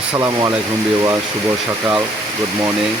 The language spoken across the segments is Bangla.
আসসালামু আলাইকুম ভিউয়ার, শুভ সকাল, গুড মর্নিং।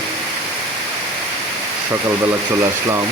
সকালবেলা চলে আসলাম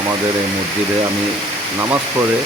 আমাদের এই মসজিদে। আমি নামাজ পড়ে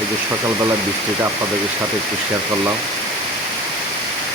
এই যে সকালবেলার বৃষ্টিটা আপনাদের সাথে একটু শেয়ার করলাম।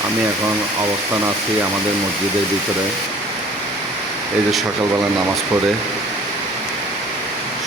আমি এখন অবস্থান আছি আমাদের মসজিদের ভিতরে। এই যে সকালবেলা নামাজ পড়ে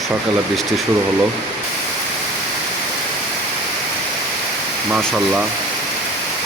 সকালে বৃষ্টি শুরু হলো। মাশাআল্লাহ,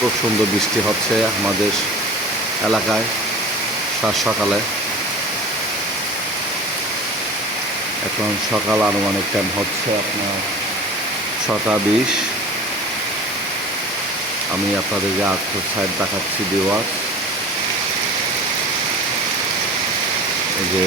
খুব সুন্দর বৃষ্টি হচ্ছে আমাদের এলাকায় সাত সকালে। এখন সকাল আনুমানিক টাইম হচ্ছে আপনার 6:20। আমি আপনাদেরকে আউটডোর সাইড দেখাচ্ছি ভিউয়ার। এই যে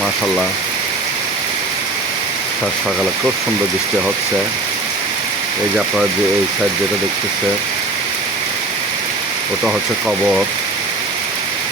মাশাআল্লাহ, সাত সকালে খুব সুন্দর বৃষ্টি হচ্ছে। এই যে আপনারা যে এই সাইড যেটা দেখতেছে ওটা হচ্ছে কবর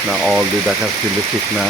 না অল দিয়ে দেখার কিন্তু ঠিক না।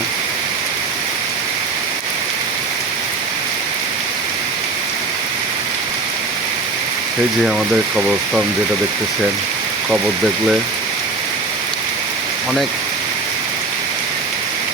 এই যে আমাদের কবরস্থান যেটা দেখতেছেন, কবর দেখলে অনেক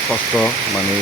কষ্ট, মানে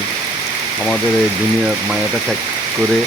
আমাদের এই দুনিয়ার মায়াটা ত্যাগ করে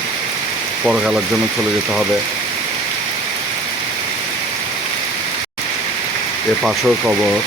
পরকালের জন্য চলে যেতে হবে। এ পাশেও কবর।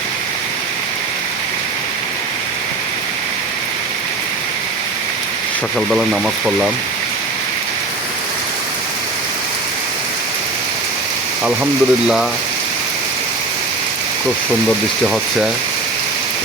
সকালবেলা নামাজ পড়লাম, আলহামদুলিল্লাহ খুব সুন্দর বৃষ্টি হচ্ছে।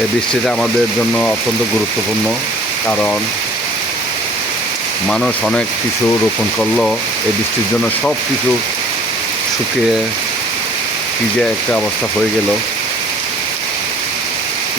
এই বৃষ্টিটা আমাদের জন্য অত্যন্ত গুরুত্বপূর্ণ, কারণ মানুষ অনেক কিছু রোপণ করলো, এই বৃষ্টির জন্য সব কিছু শুকিয়ে কী যে একটা অবস্থা হয়ে গেল।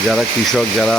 যারা কৃষক, যারা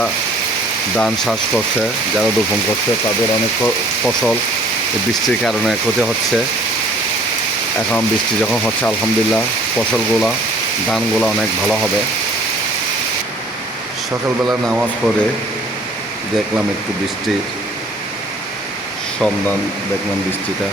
ধান চাষ করছে, যারা রোপণ করছে, তাদের অনেক ফসল এই বৃষ্টির কারণে ক্ষতি হচ্ছে। এখন বৃষ্টি যখন হচ্ছে আলহামদুলিল্লাহ ফসলগুলা, ধানগুলো অনেক ভালো হবে। সকালবেলা নামাজ পড়ে দেখলাম একটু বৃষ্টির সন্ধান, দেখলাম বৃষ্টিটা।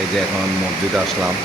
এই যে এখন মসজিদে আসলাম।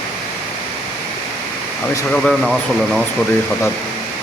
আমি সকালবেলা নামাজ পড়লাম, নামাজ পড়ে হঠাৎ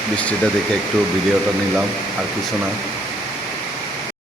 বৃষ্টিটা দেখে একটু ভিডিওটা নিলাম, আর কিছু না।